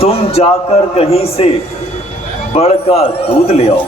तुम जाकर कहीं से बड़ का दूध ले आओ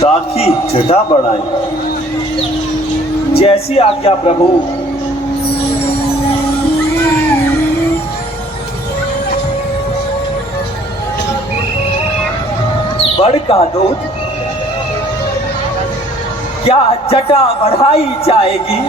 ताकि जटा बढ़ाएं। जैसी आज्ञा प्रभु। बड़ का दूध क्या जटा बढ़ाई जाएगी?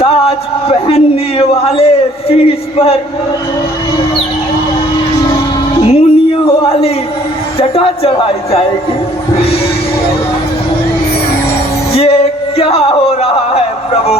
ताज पहनने वाले शीश पर मुनियों वाली जटा चढ़ाई जाएगी। ये क्या हो रहा है प्रभु?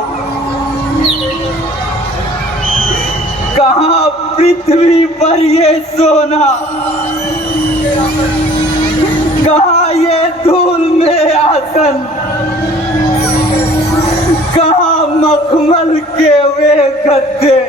कहाँ पृथ्वी पर ये सोना, कहाँ ये धूल में आसन, कहाँ मखमल के वे गद्दे,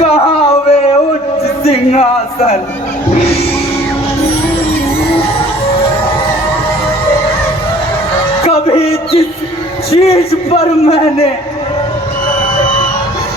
कहाँ वे उच्च सिंहासन। कभी जिस चीज पर मैंने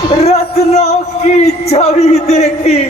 रत्नों की छवि देखी,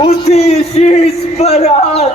उसी शीश पर आज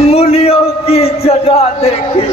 मुनियों की जटा देखी।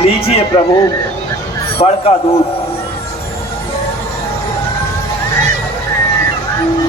लीजिए प्रभु बड़ का दूध।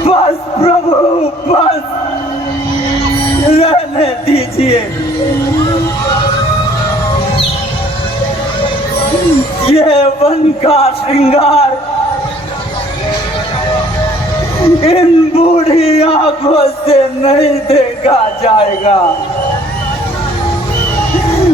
बस प्रभु बस, रहने दीजिए। ये वन का श्रृंगार इन बूढ़ी आंखों से नहीं देखा जाएगा।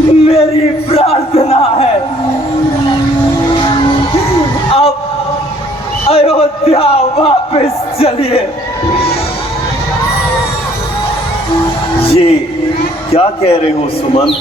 मेरी प्रार्थना है अब अयोध्या वापस चलिए। ये क्या कह रहे हो सुमंत?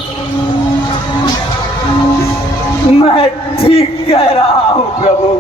मैं ठीक कह रहा हूँ प्रभु।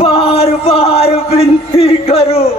बार बार विनती करूं,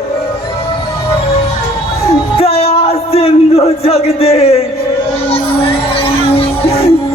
दया सिंधु जगदीश,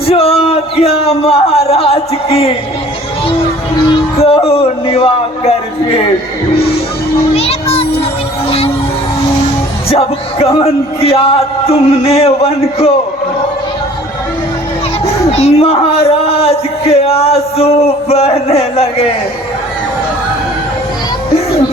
जो आज्ञा महाराज की कहो निवा कर फिर। जब गमन किया तुमने वन को, महाराज के आंसू बहने लगे।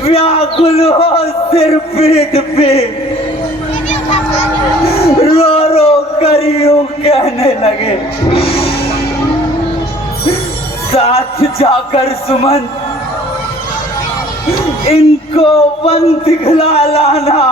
व्याकुल हो सिर पीट पे, रो रो कर यूं कहने लगे, साथ जाकर सुमंत इनको वन दिखला लाना,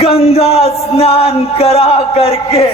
गंगा स्नान करा करके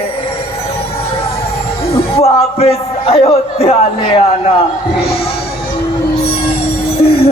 वापस अयोध्या ले आना।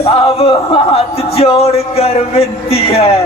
अब हाथ जोड़कर विनती है,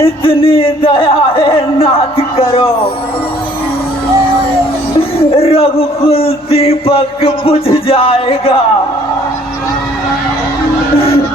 इतनी दया है नाथ करो। रघुकुल दीपक बुझ जाएगा,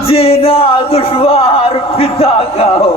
जीना दुश्वार पिता का हो।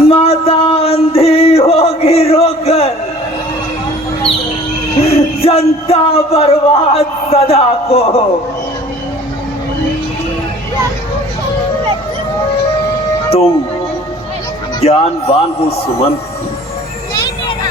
माता अंधी होगी रोकर, जनता बर्बाद सदा को हो। तुम ज्ञानवान हो सुमंत,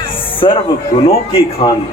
सर्व गुणों की खान।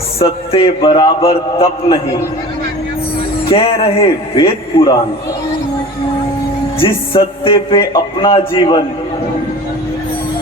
सत्य बराबर तप नहीं, कह रहे वेद पुराण। जिस सत्य पे अपना जीवन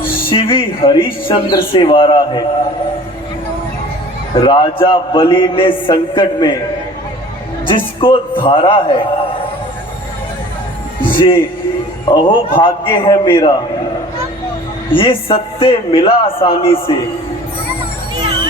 शिवी हरिश्चंद्र से वारा है, राजा बलि ने संकट में जिसको धारा है, ये अहो भाग्य है मेरा, ये सत्य मिला आसानी से।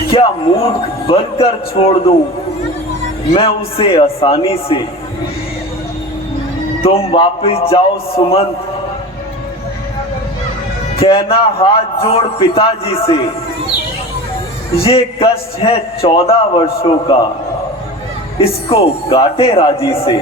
क्या मूर्ख बनकर छोड़ दूं मैं उसे आसानी से। तुम वापस जाओ सुमंत, कहना हाथ जोड़ पिताजी से, ये कष्ट है 14 वर्षों का, इसको काटे राजी से।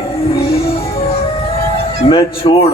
मैं छोड़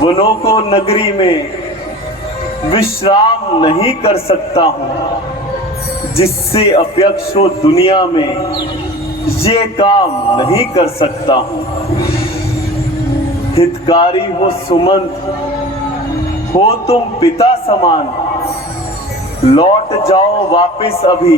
वनों को नगरी में विश्राम नहीं कर सकता हूं, जिससे अपेक्ष हो दुनिया में ये काम नहीं कर सकता हूं। हितकारी हो सुमंत, हो तुम पिता समान, लौट जाओ वापस अभी,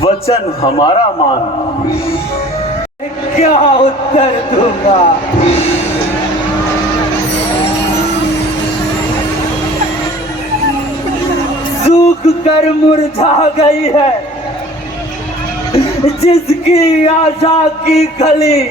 वचन हमारा मान। क्या उत्तर दूंगा? सूख कर मुरझा गई है जिसकी आशा की कली,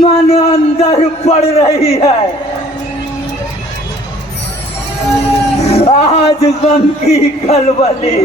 मन अंदर पड़ रही है। आज गम की खलबली,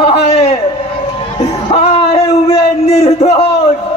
आए आए हुए निर्दोष,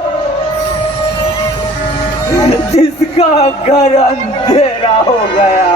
जिसका घर अंधेरा हो गया।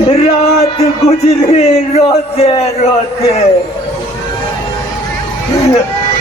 रात गुजरी रोते रोते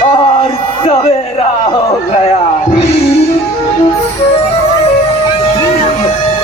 और सवेरा हो गया।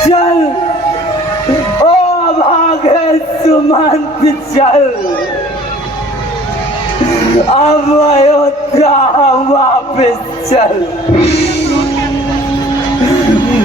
चल ओ भागे सुमंत चल, अब अयोध्या वापस चल।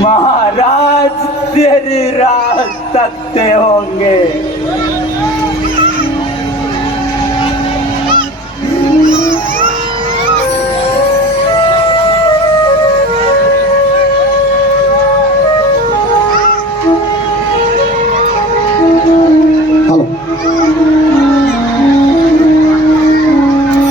महाराज तेरी राह तकते होंगे।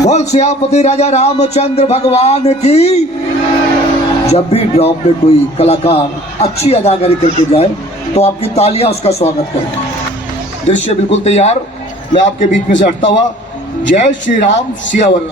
बोल सियापति राजा रामचंद्र भगवान की। जब भी ड्रॉप में कोई कलाकार अच्छी अदाकारी करके जाए तो आपकी तालियां उसका स्वागत करें। दृश्य बिल्कुल तैयार। मैं आपके बीच में से हटता हुआ जय श्री राम सियावर।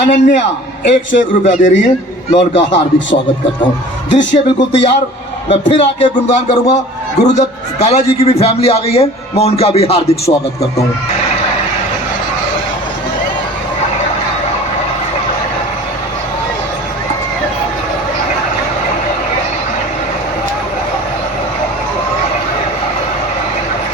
अनन्या 101 रुपया दे रही है, मैं उनका हार्दिक स्वागत करता हूँ। दृश्य बिल्कुल तैयार। मैं फिर आके गुणगान करूंगा। गुरुदत्त काला जी की भी फैमिली आ गई है, मैं उनका भी हार्दिक स्वागत करता हूँ।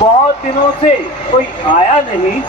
बहुत दिनों से कोई आया नहीं।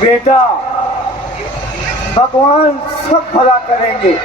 बेटा, भगवान सब भला करेंगे।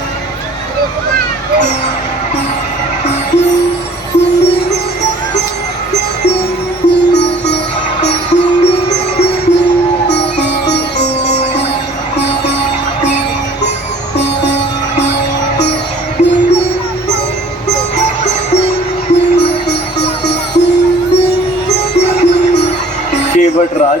केवटराज,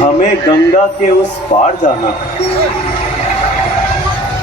हमें गंगा के उस पार जाना है।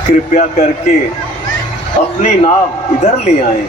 कृपया करके अपनी नाव इधर ले आए।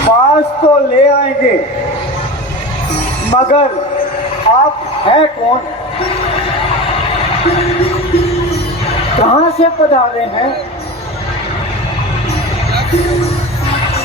पास तो ले आएंगे, मगर आप हैं कौन? कहां से पधारे हैं?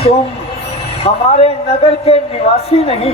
तुम हमारे नगर के निवासी नहीं,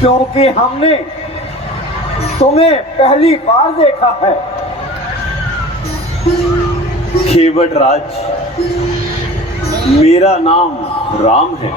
क्योंकि हमने तुम्हें पहली बार देखा है। केवटराज, मेरा नाम राम है।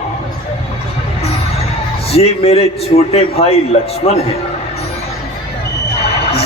ये मेरे छोटे भाई लक्ष्मण हैं।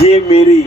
ये मेरी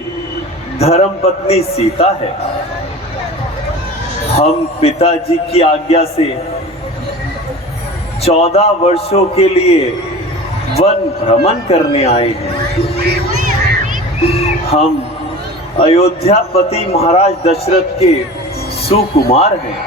धर्मपत्नी सीता है। हम पिताजी की आज्ञा से 14 वर्षों के लिए वन भ्रमण करने आए हैं। हम अयोध्यापति महाराज दशरथ के सुकुमार हैं।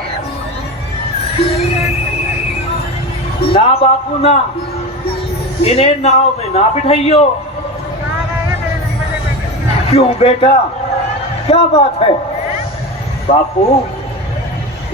ना बापू ना, इन्हें नाव में ना बिठाइयो। क्यों बेटा, क्या बात है? बापू,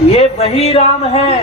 ये वही राम हैं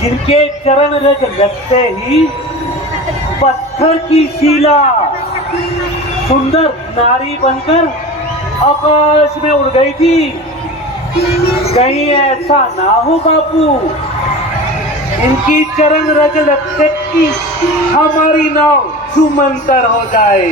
जिनके चरण रज लगते ही पत्थर की शिला सुंदर नारी बनकर आकाश में उड़ गई थी। कहीं ऐसा ना हो बापू, इनकी चरण रज लगते ही हमारी नाव सुमंतर हो जाए।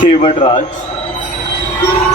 केवटराज,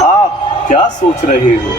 आप क्या सोच रहे हो?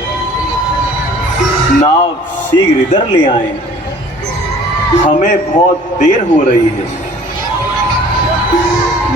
नाव शीघ्र इधर ले आए, हमें बहुत देर हो रही है।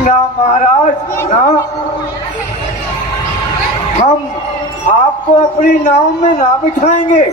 ना महाराज ना, हम आपको अपनी नाव में ना बिठाएंगे।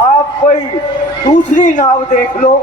आप कोई दूसरी नाव देख लो।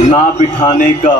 ना बिठाने का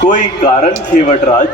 कोई कारण केवटराज?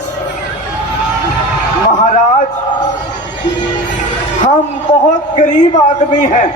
महाराज, हम बहुत गरीब आदमी हैं।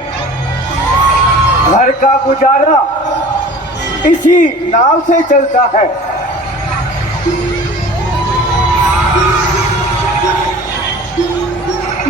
घर का गुजारा इसी नाव से चलता है।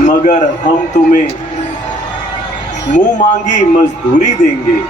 मगर हम तुम्हें मुंह मांगी मजदूरी देंगे।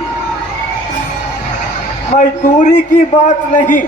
मजदूरी की बात नहीं।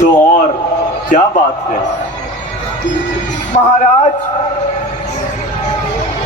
तो और क्या बात है? महाराज,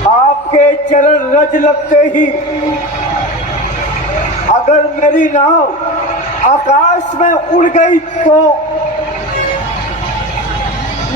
आपके चरण रज लगते ही अगर मेरी नाव आकाश में उड़ गई तो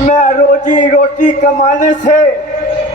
मैं रोजी रोटी कमाने से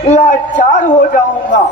लाचार हो जाऊंगा।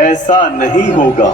ऐसा नहीं होगा,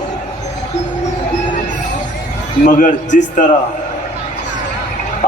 मगर जिस तरह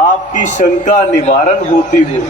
आपकी शंका निवारण होती हो,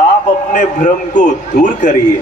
आप अपने भ्रम को दूर करिए।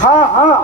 हाँ हाँ,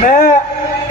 मैं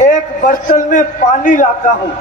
एक बर्तन में पानी लाता हूँ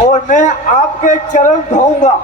और मैं आपके चरण धोऊंगा।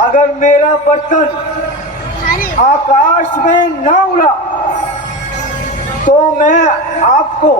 अगर मेरा बर्तन आकाश में ना उड़ा तो मैं आपको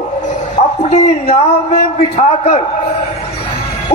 अपनी नाव में बिठाकर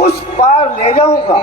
उस पार ले जाऊंगा।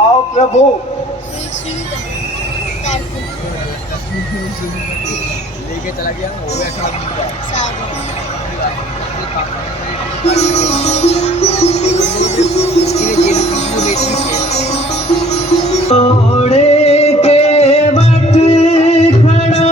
आओ प्रभु। लेके चला गया हो गया घोड़े के बट खड़ा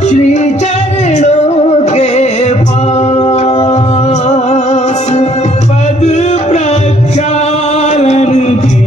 श्री चरणों के पास पद प्रक्षालन की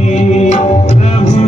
प्रभु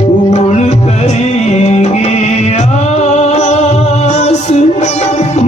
पूर्ण करेंगे आस।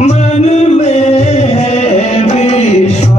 मन में है विश्वास।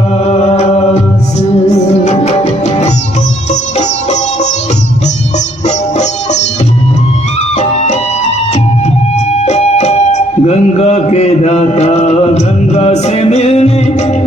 गंगा के दाता गंगा से मिलने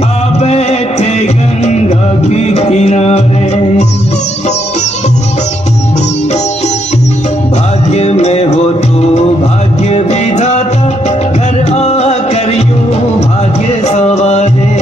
आ बैठे गंगा के किनारे। भाग्य में हो तो भाग्य विधाता घर आकर यूं भाग्य सवारे।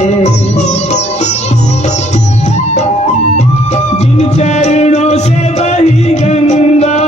जिन चरणों से बही गंगा,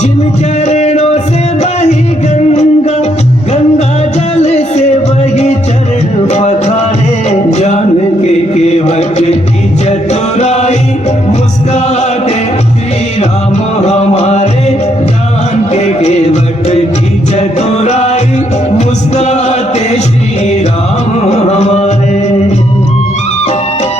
जिन चरणों से बही गंगा, गंगा जल से वही चरण पखारे। जान के केवट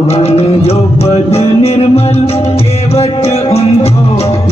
पावन जो पद निर्मल केवट उनको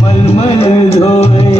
मलमल धोए।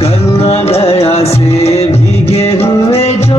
करुणा दया से भीगे हुए जो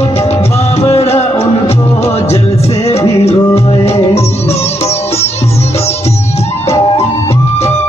बावड़ा उनको जल से भिगोए।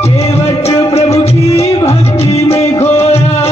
केवट प्रभु की भक्ति में खोया,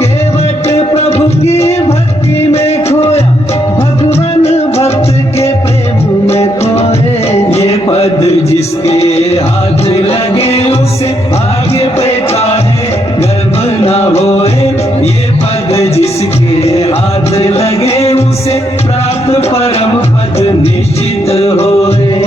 केवट प्रभु की भक्ति में खोया, भगवान भक्त के प्रेम में खोए। ये पद जिसके हाथ लगे उसे भाग्य पैदा है, गर्व न होए। ये पद जिसके हाथ लगे उसे प्राप्त परम पद निश्चित होए।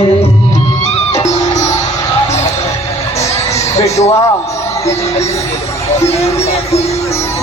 बेटुआ,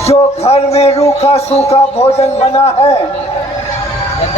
जो घर में रूखा सूखा भोजन बना है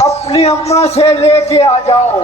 अपनी अम्मा से लेके आ जाओ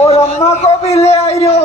और अम्मा को भी ले आइयो।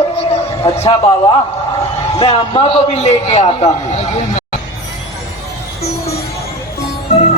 अच्छा बाबा, मैं अम्मा को भी लेके आता हूँ।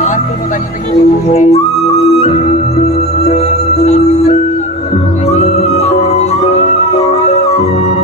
आपको पता नहीं था कि